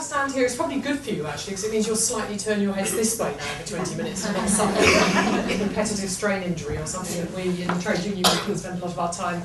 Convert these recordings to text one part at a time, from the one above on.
I stand here, it's probably good for you actually, because it means you'll slightly turn your heads this way now for 20 minutes and not suffer a repetitive strain injury or something that we in the trade union movement spend a lot of our time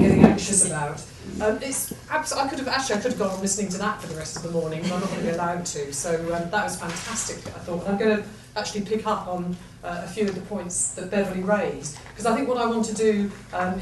getting anxious about. I could have gone on listening to that for the rest of the morning, but I'm not going to be allowed to. So that was fantastic, I thought. And I'm going to actually pick up on a few of the points that Beverly raised, because I think what I want to do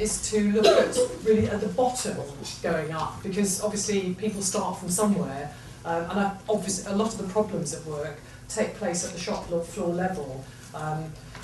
is to look at really at the bottom going up, because obviously people start from somewhere, and obviously a lot of the problems at work take place at the shop floor level.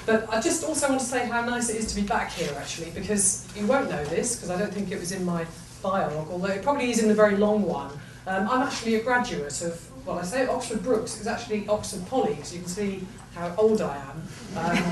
But I just also want to say how nice it is to be back here actually, because you won't know this, because I don't think it was in my biog, although it probably is in the very long one. I'm actually a graduate of, well, I say Oxford Brookes, it's actually Oxford Poly, so you can see how old I am.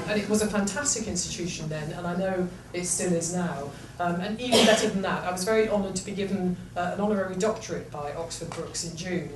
And it was a fantastic institution then, and I know it still is now. And even better than that, I was very honoured to be given an honorary doctorate by Oxford Brookes in June,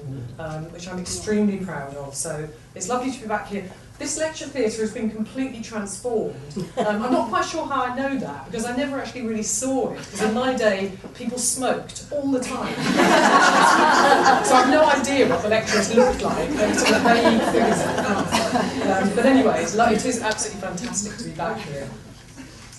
which I'm extremely proud of. So it's lovely to be back here. This lecture theatre has been completely transformed. I'm not quite sure how I know that, because I never actually really saw it, because in my day, people smoked all the time. So I have no idea what the lecturers looked like. They were sort of vague figures. But anyway, it is absolutely fantastic to be back here.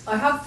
I have,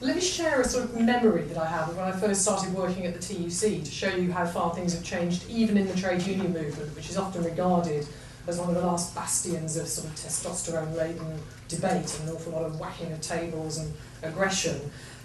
let me share a sort of memory that I have of when I first started working at the TUC, to show you how far things have changed, even in the trade union movement, which is often regarded as one of the last bastions of sort of testosterone-laden debate and an awful lot of whacking of tables and aggression.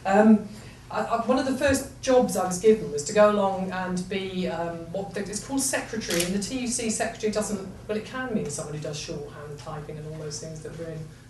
One of the first jobs I was given was to go along and be what it's called secretary, and the TUC secretary doesn't, well, it can mean someone who does shorthand typing and all those things that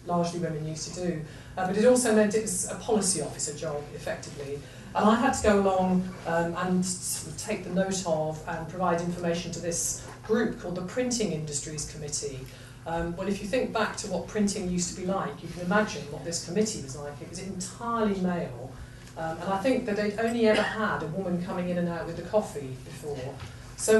largely women used to do, but it also meant it was a policy officer job, effectively. And I had to go along and sort of take the note of and provide information to this group called the Printing Industries Committee. Well, if you think back to what printing used to be like, you can imagine what this committee was like. It was entirely male, and I think that they'd only ever had a woman coming in and out with the coffee before. So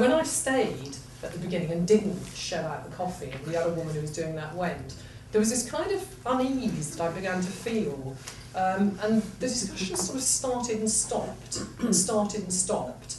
when I stayed at the beginning and didn't shell out the coffee, and the other woman who was doing that went, there was this kind of unease that I began to feel. And the discussion sort of started and stopped, and started and stopped.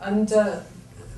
And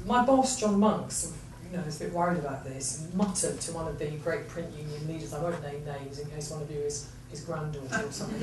my boss, John Monk, sort of, is a bit worried about this, and muttered to one of the great print union leaders, I won't name names in case one of you is his granddaughter or something,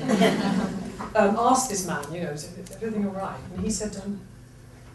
asked this man, is everything all right? And he said,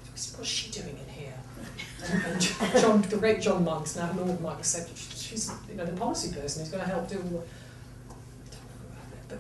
what's she doing in here? And the great John Monk, now Lord Monk, said, she's the policy person who's going to help do all the...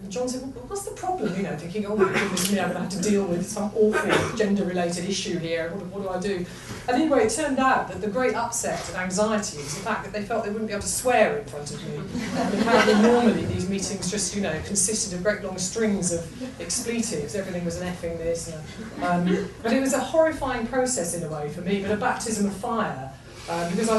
And John said, well, what's the problem? Thinking, oh my goodness me, I'm going to have to deal with some awful gender-related issue here. What do I do? And anyway, it turned out that the great upset and anxiety was the fact that they felt they wouldn't be able to swear in front of me. And apparently, normally these meetings just, consisted of great long strings of expletives. Everything was an effing this. But it was a horrifying process in a way for me, but a baptism of fire, because I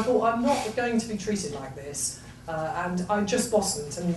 thought, I'm not going to be treated like this. And I just wasn't, and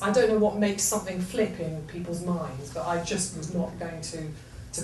I don't know what makes something flip in people's minds, but I just was not going to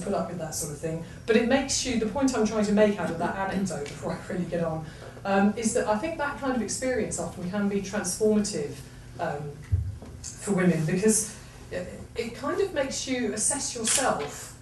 put up with that sort of thing. But it makes you, the point I'm trying to make out of that anecdote before I really get on, is that I think that kind of experience often can be transformative for women, because it kind of makes you assess yourself.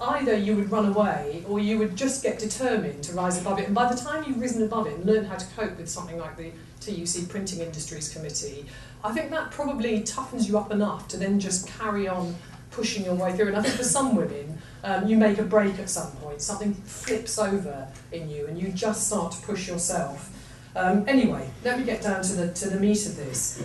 Either you would run away, or you would just get determined to rise above it. And by the time you've risen above it and learned how to cope with something like the TUC Printing Industries Committee, I think that probably toughens you up enough to then just carry on pushing your way through. And I think for some women, you make a break at some point, something flips over in you, and you just start to push yourself. Anyway, let me get down to the meat of this.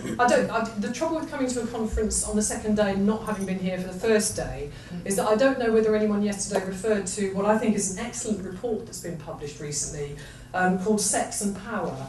The trouble with coming to a conference on the second day and not having been here for the first day is that I don't know whether anyone yesterday referred to what I think is an excellent report that's been published recently called Sex and Power.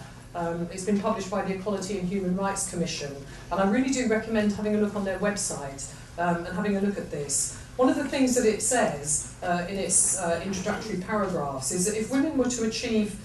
It's been published by the Equality and Human Rights Commission, and I really do recommend having a look on their website and having a look at this. One of the things that it says in its introductory paragraphs is that if women were to achieve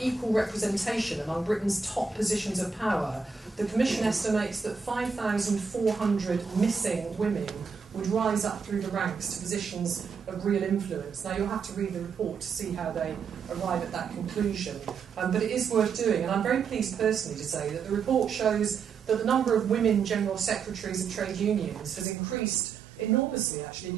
equal representation among Britain's top positions of power, the Commission estimates that 5,400 missing women would rise up through the ranks to positions of real influence. Now, you'll have to read the report to see how they arrive at that conclusion, but it is worth doing, and I'm very pleased personally to say that the report shows that the number of women general secretaries of trade unions has increased enormously, actually,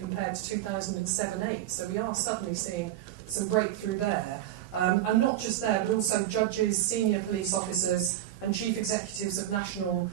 compared to 2007-8, so we are suddenly seeing some breakthrough there. And not just there, but also judges, senior police officers, and chief executives of national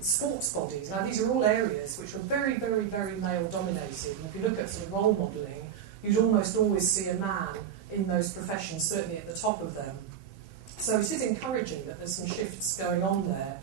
sports bodies. Now, these are all areas which are very, very, very male-dominated. And if you look at sort of role modelling, you'd almost always see a man in those professions, certainly at the top of them. So it is encouraging that there's some shifts going on there.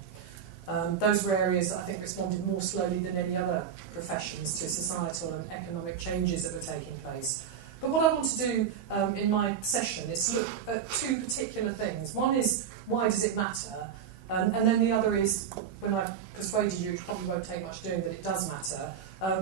Those were areas that I think responded more slowly than any other professions to societal and economic changes that were taking place. But what I want to do in my session is to look at two particular things. One is, why does it matter? And then the other is, when I've persuaded you, it probably won't take much doing, that it does matter,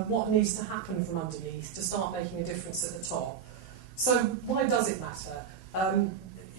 what needs to happen from underneath to start making a difference at the top. So why does it matter?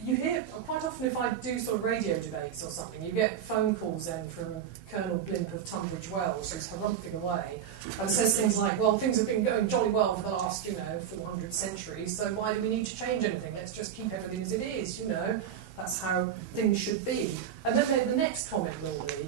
You hear, quite often if I do sort of radio debates or something, you get phone calls then from Colonel Blimp of Tunbridge Wells, who's harumphing away, and says things like, well, things have been going jolly well for the last, 400 centuries, so why do we need to change anything? Let's just keep everything as it is, That's how things should be. And then the next comment normally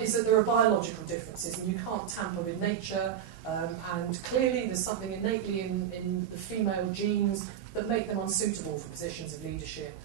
is that there are biological differences and you can't tamper with nature, and clearly there's something innately in the female genes that make them unsuitable for positions of leadership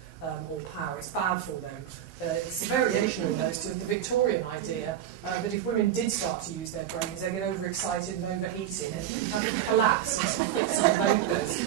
or power. It's bad for them. It's a variation almost of the Victorian idea that if women did start to use their brains, they get overexcited and overheated and collapse into fits and vapours.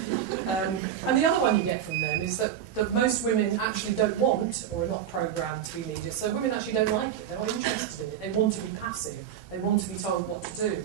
And the other one you get from them is that most women actually don't want or are not programmed to be leaders. So women actually don't like it. They're not interested in it. They want to be passive. They want to be told what to do.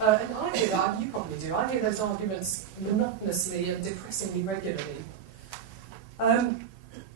And I hear that, you probably do, I hear those arguments monotonously and depressingly regularly.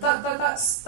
That's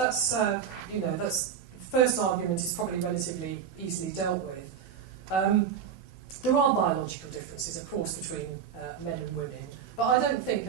first argument is probably relatively easily dealt with. There are biological differences, of course, between men and women, but I don't think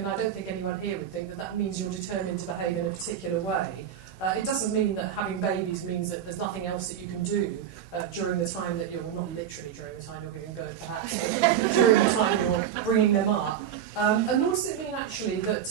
anyone here would think that means you're determined to behave in a particular way. It doesn't mean that having babies means that there's nothing else that you can do during the time that well, not literally during the time you're giving birth, perhaps, but during the time you're bringing them up. And nor does it mean, actually, that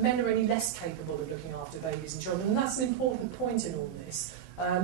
men are any less capable of looking after babies and children, and that's an important point in all this.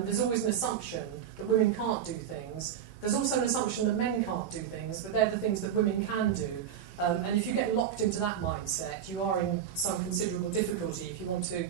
There's always an assumption that women can't do things. There's also an assumption that men can't do things, but they're the things that women can do. And if you get locked into that mindset, you are in some considerable difficulty if you want to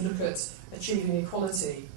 look at achieving equality.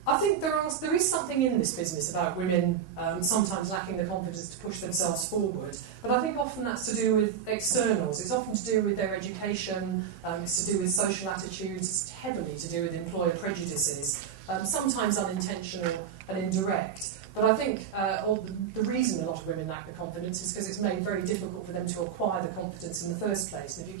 I think there is something in this business about women sometimes lacking the confidence to push themselves forward, but I think often that's to do with externals. It's often to do with their education, it's to do with social attitudes, it's heavily to do with employer prejudices, sometimes unintentional and indirect. But I think the reason a lot of women lack the confidence is because it's made very difficult for them to acquire the confidence in the first place. And if you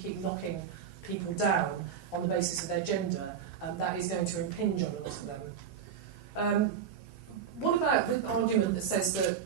keep knocking people down on the basis of their gender, that is going to impinge on a lot of them. What about the argument that says that,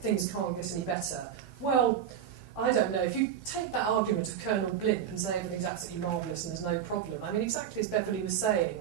things can't get any better? Well, I don't know. If you take that argument of Colonel Blimp and say everything's absolutely marvellous and there's no problem, exactly as Beverly was saying,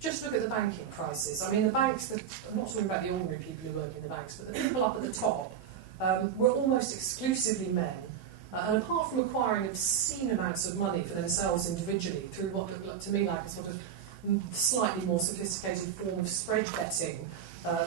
just look at the banking crisis. The banks, I'm not talking about the ordinary people who work in the banks, but the people up at the top were almost exclusively men. And apart from acquiring obscene amounts of money for themselves individually through what looked to me like a sort of slightly more sophisticated form of spread betting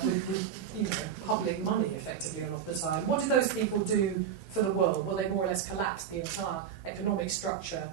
with public money effectively a lot of the time, what did those people do for the world? Well, they more or less collapsed the entire economic structure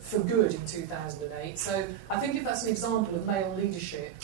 for good in 2008. So I think if that's an example of male leadership,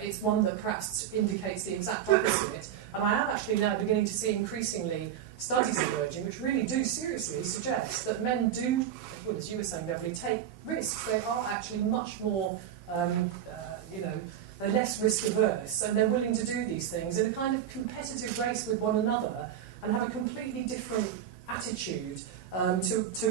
it's one that perhaps indicates the exact opposite. And I am actually now beginning to see increasingly studies emerging which really do seriously suggest that men do, well, as you were saying, Beverly, take risks. They are actually much more, they're less risk averse, and they're willing to do these things in a kind of competitive race with one another and have a completely different attitude to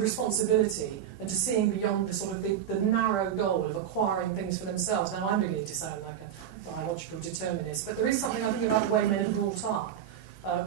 responsibility and to seeing beyond the sort of the narrow goal of acquiring things for themselves. Now, I'm beginning to sound like a biological determinist, but there is something I think about the way men are brought up,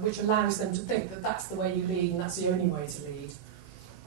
which allows them to think that that's the way you lead and that's the only way to lead.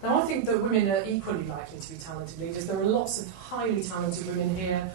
Now, I think that women are equally likely to be talented leaders. There are lots of highly talented women here.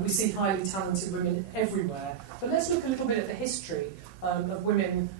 We see highly talented women everywhere. But let's look a little bit at the history of women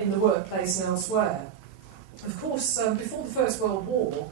in the workplace and elsewhere. Of course, before the First World War,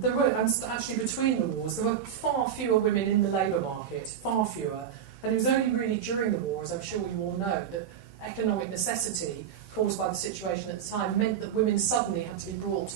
there were, and actually between the wars, there were far fewer women in the labour market, far fewer. And it was only really during the war, as I'm sure you all know, that economic necessity caused by the situation at the time meant that women suddenly had to be brought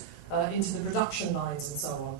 into the production lines and so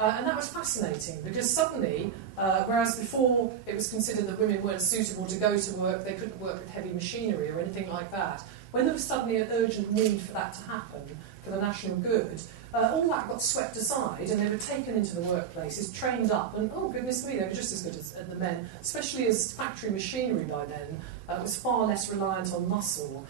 And that was fascinating because suddenly, whereas before it was considered that women weren't suitable to go to work, they couldn't work with heavy machinery or anything like that, when there was suddenly an urgent need for that to happen, for the national good, all that got swept aside and they were taken into the workplaces, trained up, and oh goodness me, they were just as good as the men, especially as factory machinery by then was far less reliant on muscle.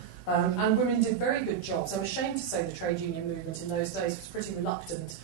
And women did very good jobs. I'm ashamed to say the trade union movement in those days was pretty reluctant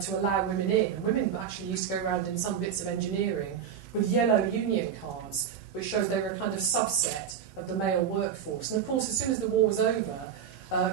to allow women in. And women actually used to go around in some bits of engineering with yellow union cards, which showed they were a kind of subset of the male workforce. And of course, as soon as the war was over,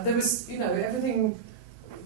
there was, everything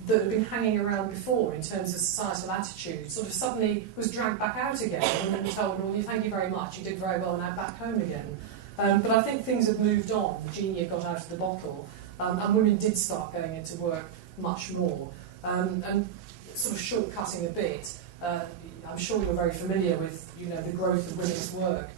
that had been hanging around before in terms of societal attitude sort of suddenly was dragged back out again. And women were told, well, thank you very much, you did very well, now back home again. But I think things have moved on. The genie had got out of the bottle, and women did start going into work much more. And sort of shortcutting a bit, I'm sure you're very familiar with the growth of women's work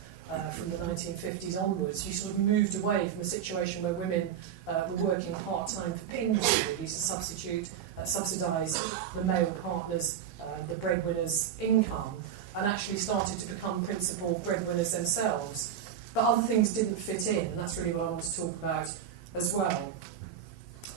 from the 1950s onwards. You sort of moved away from a situation where women were working part-time for pins, really, to subsidise the male partner's, the breadwinner's income, and actually started to become principal breadwinners themselves. But other things didn't fit in, and that's really what I want to talk about as well.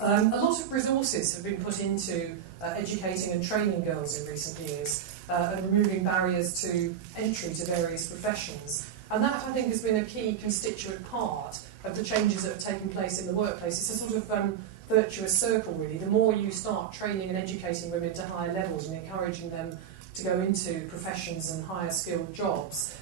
A lot of resources have been put into educating and training girls in recent years and removing barriers to entry to various professions. And that, I think, has been a key constituent part of the changes that have taken place in the workplace. It's a sort of virtuous circle, really. The more you start training and educating women to higher levels and encouraging them to go into professions and higher skilled jobs,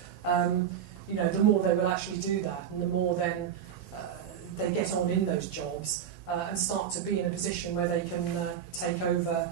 the more they will actually do that, and the more then they get on in those jobs and start to be in a position where they can take over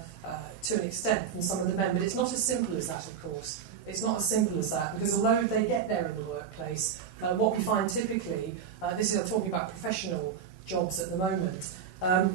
to an extent from some of the men. But it's not as simple as that, of course. It's not as simple as that, because although they get there in the workplace, what we find typically, I'm talking about professional jobs at the moment,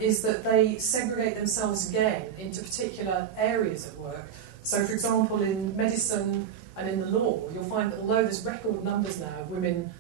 is that they segregate themselves again into particular areas of work. So, for example, in medicine and in the law, you'll find that although there's record numbers now of women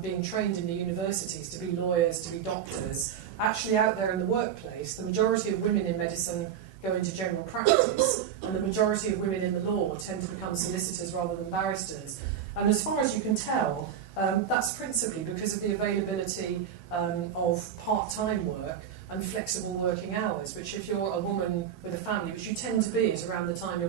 being trained in the universities to be lawyers, to be doctors, actually out there in the workplace, the majority of women in medicine go into general practice, and the majority of women in the law tend to become solicitors rather than barristers. And as far as you can tell, that's principally because of the availability of part-time work and flexible working hours, which if you're a woman with a family, which you tend to be at around the time you're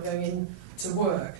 going in to work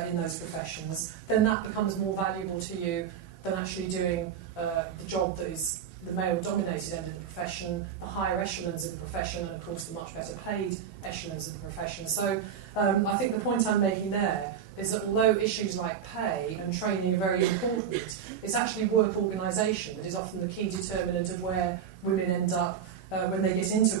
in those professions, then that becomes more valuable to you than actually doing the job that is the male-dominated end of the profession, the higher echelons of the profession, and of course the much better paid echelons of the profession. So I think the point I'm making there is that although issues like pay and training are very important, it's actually work organisation that is often the key determinant of where women end up when they get into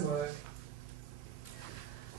work.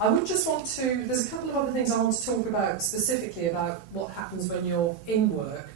I would just want to, there's a couple of other things I want to talk about specifically about what happens when you're in work.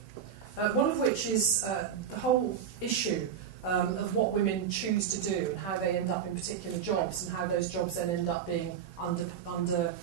One of which is the whole issue of what women choose to do and how they end up in particular jobs and how those jobs then end up being undervalued.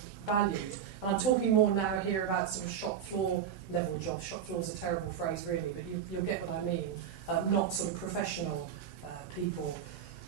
And I'm talking more now here about sort of shop floor level jobs. Shop floor is a terrible phrase really, but you'll get what I mean. Not sort of professional people.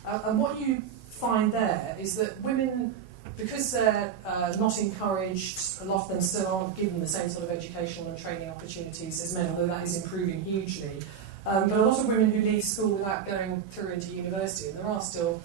And what you find there is that women, because they're not encouraged, a lot of them still aren't given the same sort of educational and training opportunities as men, although that is improving hugely. But a lot of women who leave school without going through into university, and there are still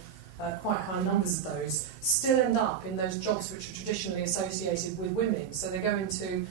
quite high numbers of those, still end up in those jobs which are traditionally associated with women. So they go into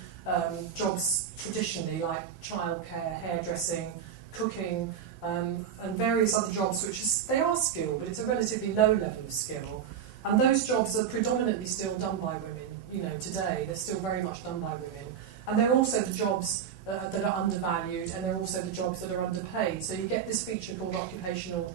jobs traditionally like childcare, hairdressing, cooking, and various other jobs which they are skilled, but it's a relatively low level of skill. And those jobs are predominantly still done by women. Today they're still very much done by women. And they're also the jobs that are undervalued, and they're also the jobs that are underpaid. So you get this feature called occupational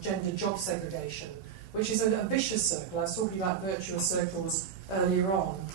gender job segregation, which is a vicious circle. I was talking about virtuous circles earlier on.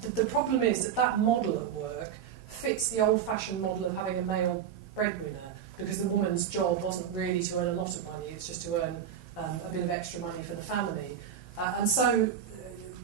The problem is that model at work fits the old-fashioned model of having a male breadwinner, because the woman's job wasn't really to earn a lot of money, it's just to earn a bit of extra money for the family. And so,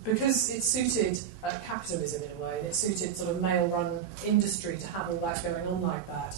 because it suited capitalism in a way, and it suited sort of male-run industry to have all that going on like that,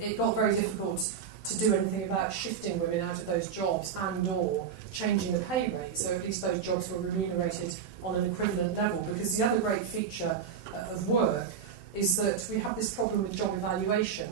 it got very difficult to do anything about shifting women out of those jobs and or changing the pay rate, so at least those jobs were remunerated on an equivalent level. Because the other great feature of work is that we have this problem with job evaluation,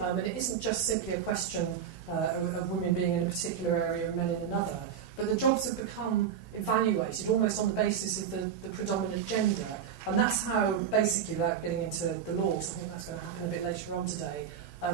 and it isn't just simply a question of women being in a particular area and men in another, but the jobs have become evaluated almost on the basis of the predominant gender, and that's how, basically, without getting into the laws, I think that's going to happen a bit later on today,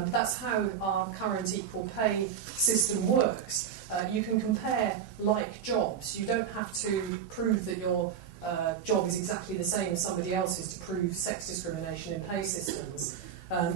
that's how our current equal pay system works. You can compare like jobs. You don't have to prove that your job is exactly the same as somebody else's to prove sex discrimination in pay systems.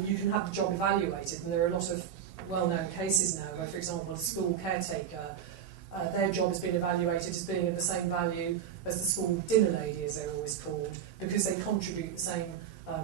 You can have the job evaluated, and there are a lot of well-known cases now where, for example, a school caretaker, their job has been evaluated as being of the same value as the school dinner lady, as they're always called, because they contribute the same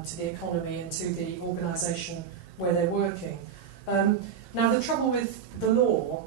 to the economy and to the organisation where they're working. Now, the trouble with the law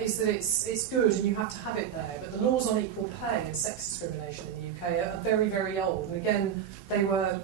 is that it's good and you have to have it there, but the laws on equal pay and sex discrimination in the UK are very, very old. And again, they were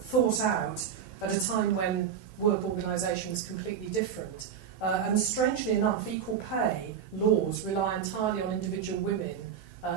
thought out at a time when work organisation was completely different. And strangely enough, equal pay laws rely entirely on individual women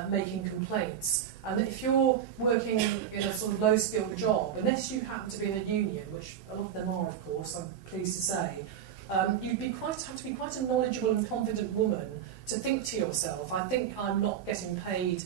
making complaints. And if you're working in a sort of low-skilled job, unless you happen to be in a union, which a lot of them are, of course, I'm pleased to say, you'd have to be quite a knowledgeable and confident woman to think to yourself, I think I'm not getting paid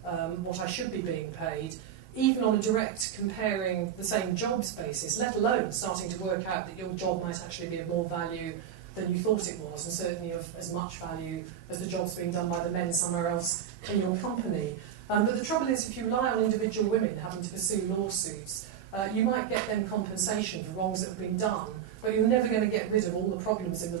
what I should be being paid, even on a direct comparing the same jobs basis, let alone starting to work out that your job might actually be of more value than you thought it was, and certainly of as much value as the jobs being done by the men somewhere else in your company. But the trouble is, if you rely on individual women having to pursue lawsuits, you might get them compensation for wrongs that have been done, but you're never going to get rid of all the problems in the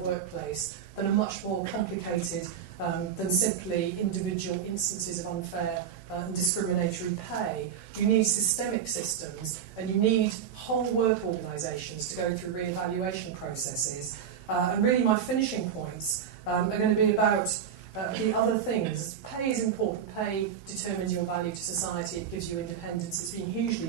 workplace that are much more complicated than simply individual instances of unfair and discriminatory pay. You need systemic systems, and you need whole work organisations to go through re-evaluation processes. And really my finishing points are going to be about the other things. Pay is important. Pay determines your value to society. It gives you independence. It's been hugely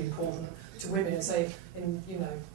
important to women as they,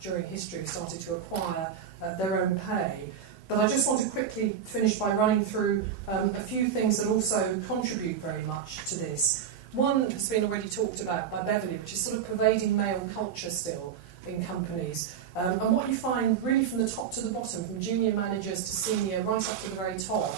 during history, started to acquire their own pay. But I just want to quickly finish by running through a few things that also contribute very much to this. One has been already talked about by Beverly, which is sort of pervading male culture still in companies. And what you find really from the top to the bottom, from junior managers to senior, right up to the very top,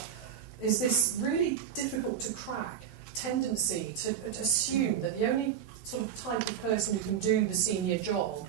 is this really difficult to crack tendency to assume that the only sort of type of person who can do the senior job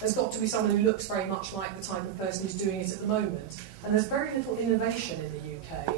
has got to be someone who looks very much like the type of person who's doing it at the moment. And there's very little innovation in the UK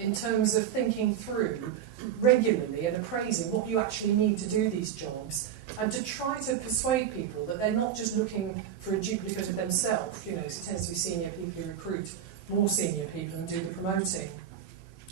in terms of thinking through regularly and appraising what you actually need to do these jobs, and to try to persuade people that they're not just looking for a duplicate of themselves. So it tends to be senior people who recruit more senior people and do the promoting.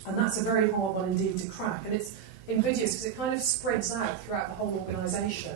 And that's a very hard one indeed to crack. And it's invidious because it kind of spreads out throughout the whole organisation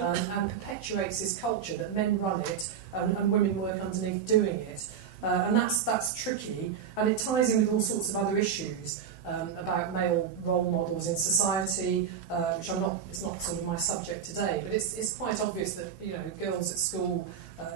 and perpetuates this culture that men run it and women work underneath doing it. And that's tricky, and it ties in with all sorts of other issues about male role models in society, which it's not sort of my subject today, but it's quite obvious that girls at school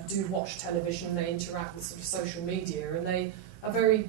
do watch television, they interact with sort of social media, and they are very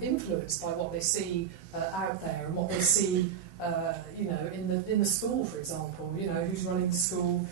influenced by what they see out there and what they see in the school, for example, who's running the school,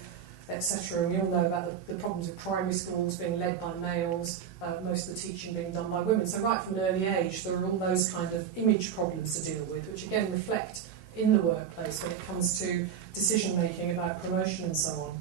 etc. And we all know about the problems of primary schools being led by males, most of the teaching being done by women. So right from an early age, there are all those kind of image problems to deal with, which again reflect in the workplace when it comes to decision-making about promotion and so on.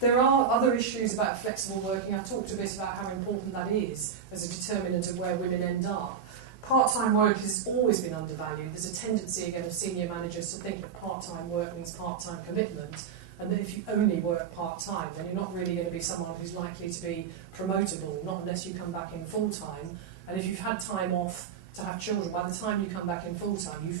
There are other issues about flexible working. I've talked a bit about how important that is as a determinant of where women end up. Part-time work has always been undervalued. There's a tendency, again, of senior managers to think of part-time work means part-time commitment, and that if you only work part-time, then you're not really going to be someone who's likely to be promotable, not unless you come back in full-time. And if you've had time off to have children, by the time you come back in full-time, you've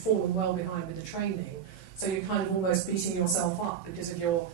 fallen well behind with the training. So you're kind of almost beating yourself up because of your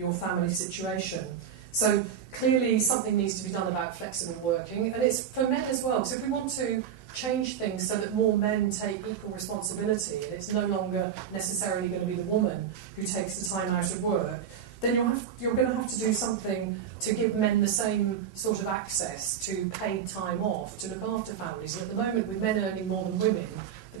family situation. So clearly something needs to be done about flexible working, and it's for men as well. So if we want to change things so that more men take equal responsibility, and it's no longer necessarily going to be the woman who takes the time out of work, then you're going to have to do something to give men the same sort of access to paid time off to look after families. And at the moment, with men earning more than women, the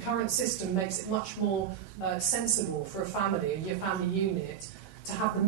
current system makes it much more sensible for a family, your family unit, to have the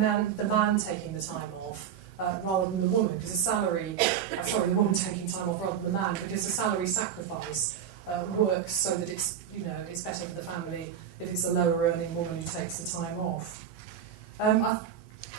man taking the time off rather than the woman, because the woman taking time off rather than the man, because the salary sacrifice works so that it's better for the family if it's a lower earning woman who takes the time off. I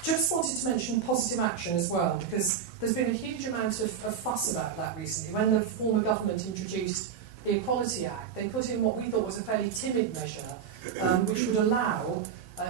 just wanted to mention positive action as well, because there's been a huge amount of fuss about that recently. When the former government introduced the Equality Act, they put in what we thought was a fairly timid measure, which would allow,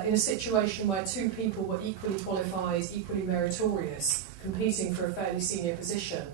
in a situation where two people were equally qualified, equally meritorious, competing for a fairly senior position,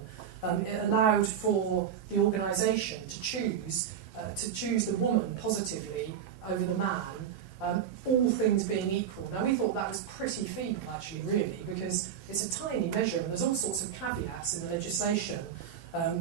it allowed for the organisation to choose the woman positively over the man, all things being equal. Now, we thought that was pretty feeble, actually, really, because it's a tiny measure, and there's all sorts of caveats in the legislation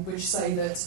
which say that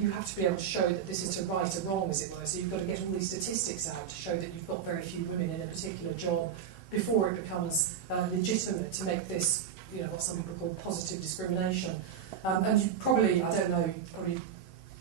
you have to be able to show that this is to right or wrong, as it were. So you've got to get all these statistics out to show that you've got very few women in a particular job before it becomes legitimate to make this, what some people call positive discrimination. And you probably, I don't know, probably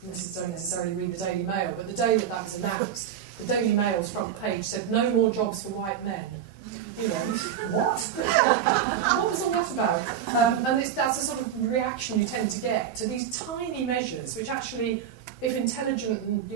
don't necessarily read the Daily Mail, but the day that was announced, the Daily Mail's front page said, "No more jobs for white men." What? What was all that about? And that's the sort of reaction you tend to get to these tiny measures, which actually, if intelligent and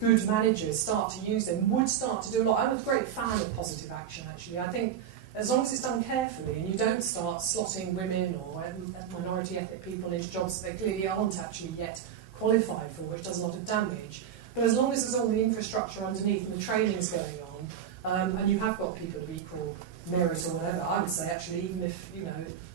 good managers start to use them, would start to do a lot. I'm a great fan of positive action, actually. I think as long as it's done carefully and you don't start slotting women or minority ethnic people into jobs that they clearly aren't actually yet qualified for, which does a lot of damage. But as long as there's all the infrastructure underneath and the training's going on, and you have got people of equal merit or whatever, I would say actually, even if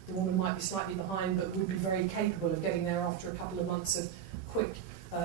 the woman might be slightly behind but would be very capable of getting there after a couple of months of quick,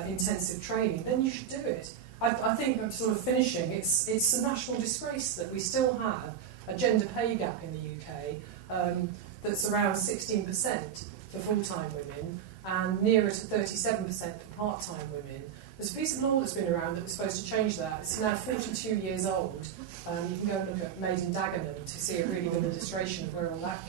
intensive training, then you should do it. I think, I'm sort of finishing, it's a national disgrace that we still have a gender pay gap in the UK that's around 16% for full-time women and nearer to 37% for part-time women. There's a piece of law that's been around that was supposed to change that. It's now 42 years old. You can go and look at Made in Dagenham to see a really good illustration of where all that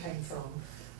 came from.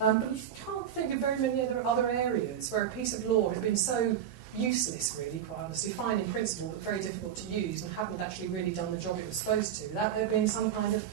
But you can't think of very many other areas where a piece of law has been so useless, really, quite honestly, fine in principle, but very difficult to use and hadn't actually really done the job it was supposed to. That there had been some kind of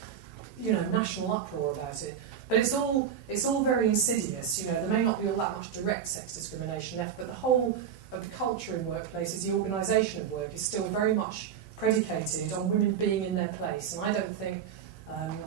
national uproar about it. But it's all very insidious. There may not be all that much direct sex discrimination left, but the whole of the culture in workplaces, the organisation of work, is still very much predicated on women being in their place. And I don't think,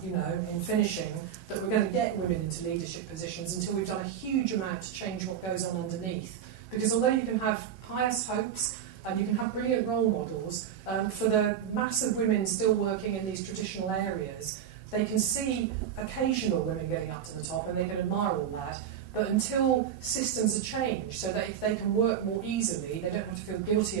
in finishing, that we're going to get women into leadership positions until we've done a huge amount to change what goes on underneath. Because although you can have pious hopes and you can have brilliant role models, for the mass of women still working in these traditional areas, they can see occasional women getting up to the top and they can admire all that. But until systems are changed so that if they can work more easily, they don't have to feel guilty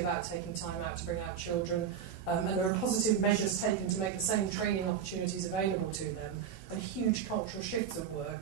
about taking time out to bring out children, and there are positive measures taken to make the same training opportunities available to them, and huge cultural shifts at work.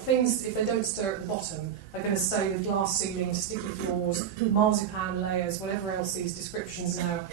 Things, if they don't stir at the bottom, are going to stay with glass ceilings, sticky floors, marzipan layers, whatever else these descriptions now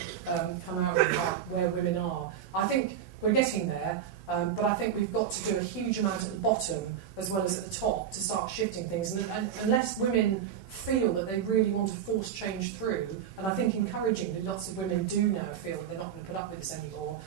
come out with about where women are. I think we're getting there. But I think we've got to do a huge amount at the bottom as well as at the top to start shifting things. And unless women feel that they really want to force change through, and I think encouragingly lots of women do now feel that they're not going to put up with this anymore,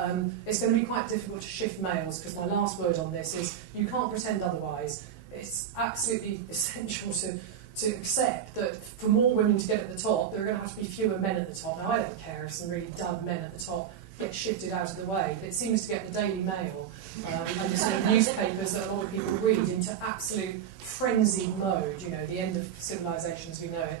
it's going to be quite difficult to shift males, because my last word on this is you can't pretend otherwise. It's absolutely essential to accept that for more women to get at the top, there are going to have to be fewer men at the top. Now, I don't care if some really dud men at the top get shifted out of the way, but it seems to get the Daily Mail and the sort of newspapers that a lot of people read into absolute frenzied mode, the end of civilization as we know it.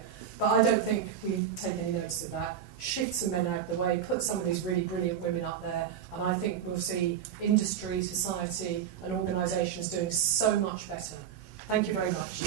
But I don't think we take any notice of that. Shift some men out of the way, put some of these really brilliant women up there, and I think we'll see industry, society and organisations doing so much better. Thank you very much.